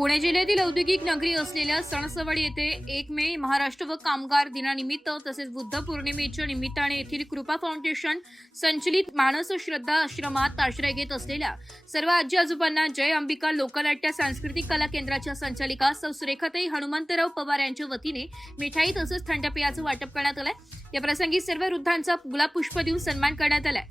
पुणे जिल्ह्यातील औद्योगिक नगरी असलेल्या सणसवाडी येथे 1 मे महाराष्ट्र व कामगार दिनानिमित्त तसेच बुद्ध पौर्णिमेच्या निमित्ताने येथील कृपा फाउंडेशन संचलित मानस श्रद्धा आश्रमात आश्रय घेत असलेल्या सर्व आजी आजोबांना जय अंबिका लोकनाट्य सांस्कृतिक कला केंद्राच्या संचालिका सौ सुरेखाताई हनुमंतराव पवार यांच्या वतीने मिठाई तसेच थंड पेयाचं वाटप करण्यात आलंय। या प्रसंगी सर्व वृद्धांचा गुलाब पुष्प देऊन सन्मान करण्यात आलाय।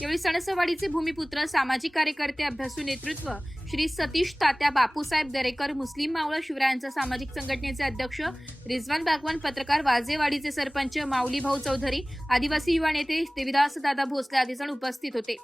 यावेळी सणसवाडीचे भूमिपुत्र सामाजिक कार्यकर्ते अभ्यासू नेतृत्व श्री सतीश तात्या बापूसाहेब दरेकर, मुस्लिम मावळ शिवरायांचा सामाजिक संघटनेचे अध्यक्ष रिजवान बागवान, पत्रकार वाजेवाडीचे सरपंच माऊली भाऊ चौधरी, आदिवासी युवा नेते देविदास दादा भोसले आदी जण उपस्थित होते।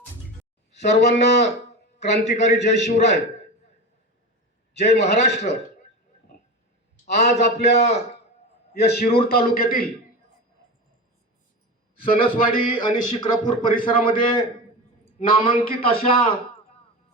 सर्वांना क्रांतिकारी जय शिवराय, जय महाराष्ट्र। आज आपल्या या शिरूर तालुक्यातील सणसवाडी आणि शिक्रापूर परिसरामध्ये नामांकित अशा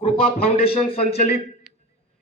कृपा फाउंडेशन संचलित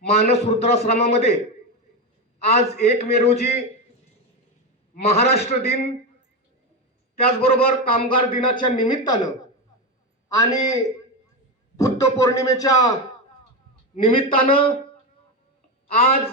मानस वृद्धाश्रमामध्ये आज 1 मे रोजी महाराष्ट्र दिन, त्याचबरोबर कामगार दिनाच्या निमित्तानं आणि बुद्ध पौर्णिमेच्या निमित्तानं आज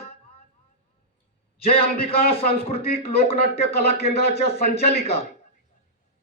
जय अंबिका सांस्कृतिक लोकनाट्य कला केंद्राच्या संचालिका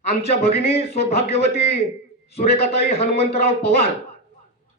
आमच्या भगिनी सौभाग्यवती सुरेखाताई हनुमंतराव पवार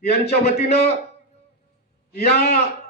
यांच्या वतीनं या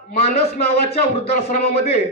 मानस नावाच्या वृद्धाश्रमामध्ये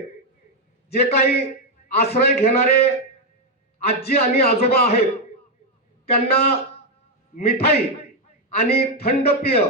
जे काही आश्रय घेणारे आजी आणि आजोबा आहेत त्यांना मिठाई आणि थंड पेय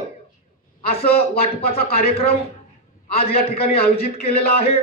असं वाटपाचा कार्यक्रम आज या ठिकाणी आयोजित केलेला आहे।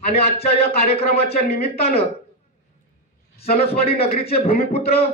आणि आजच्या या कार्यक्रमाच्या निमित्तानं सणसवाडी नगरीचे भूमिपुत्र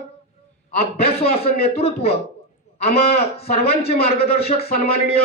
अभ्यासू असं नेतृत्व आम्हा सर्वांचे मार्गदर्शक सन्माननीय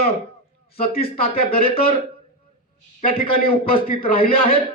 सतीश तात्या दरेकर त्या ठिकाणी उपस्थित राहिले आहेत।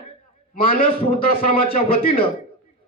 मानस वृद्धाश्रमाच्या वतीनं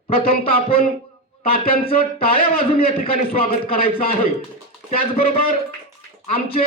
प्रथमतः आपण तात्यांचं टाळ्या वाजून या ठिकाणी स्वागत करायचं आहे। त्याचबरोबर आमचे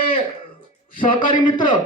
सहकारी मित्र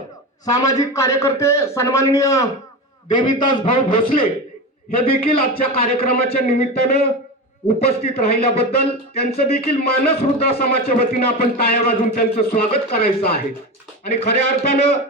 सामाजिक कार्यकर्ते सन्माननीय देविदास भाऊ भोसले हे देखील आजच्या कार्यक्रमाच्या निमित्तानं उपस्थित राहिल्याबद्दल त्यांचं देखील मानस वृद्धाश्रमाच्या वतीनं आपण टाळ्या वाजून त्यांचं स्वागत करायचं आहे। आणि खऱ्या अर्थानं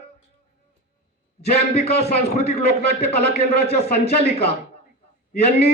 जय अंबिका सांस्कृतिक लोकनाट्य कला केंद्राच्या संचालिका यांनी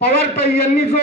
पवारताई यांनी जो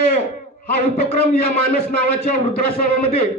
हा उपक्रम या मानस नावाच्या वृद्धाश्रमामध्ये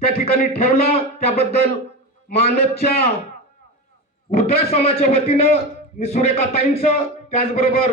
त्या ठिकाणी ठेवला त्याबद्दल मानसच्या वृद्धाश्रमाच्या वतीनं मी सुरेखाताईंचं त्याचबरोबर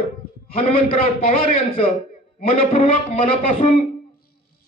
हनुमंतराव पवार यांचं मनपूर्वक मनापासून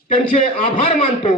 त्यांचे आभार मानतो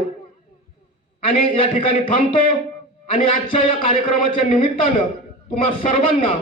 आणि या ठिकाणी थांबतो। आणि आजच्या या कार्यक्रमाच्या निमित्तानं तुम्हा सर्वांना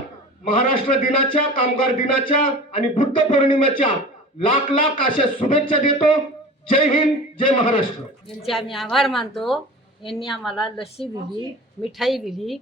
महाराष्ट्र दिनाच्या, कामगार दिनाच्या आणि बुद्ध पौर्णिमेच्या लाख लाख अशा शुभेच्छा देतो। जय हिंद, जय महाराष्ट्र। यांचे आम्ही आभार मानतो। यांनी आम्हाला लस्सी दिली, मिठाई दिली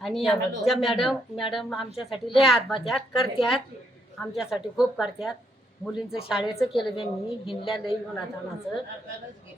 आणि आमच्या मॅडम आमच्यासाठी लय हातभात्यात करत्यात, आमच्यासाठी खूप करत्यात। मुलींचं शाळेचं केलं त्यांनी, हिंडल्या लई उन्हातानाचं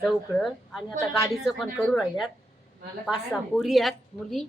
चौकडं आणि आता गाडीचं पण करू राहिल्यात। 5-6 पोरी आहेत मुली,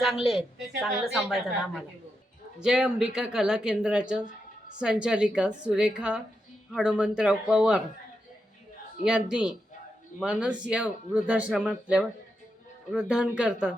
चांगले आहेत, चांगलं सांभाळतात आम्हाला। जय अंबिका कला केंद्राच्या संचालिका सुरेखा हनुमंतराव पवार यांनी मानस या वृद्धाश्रमातल्या वृद्धांकरता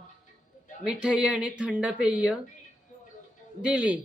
मिठाई आणि थंड पेय दिली।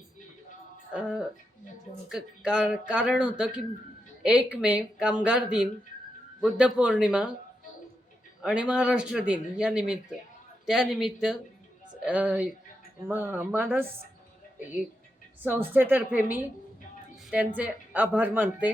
कारण होतं की 1 मे कामगार दिन, बुद्ध पौर्णिमा आणि महाराष्ट्र दिन या निमित्त त्यानिमित्त मानस संस्थेतर्फे मी त्यांचे आभार मानते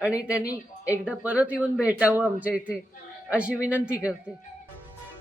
आणि त्यांनी एकदा परत येऊन भेटावं आमच्या इथे अशी विनंती करते।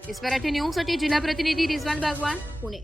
इस मराठी न्यूज साठी जिल्हा प्रतिनिधी रिजवान बागवान, पुणे।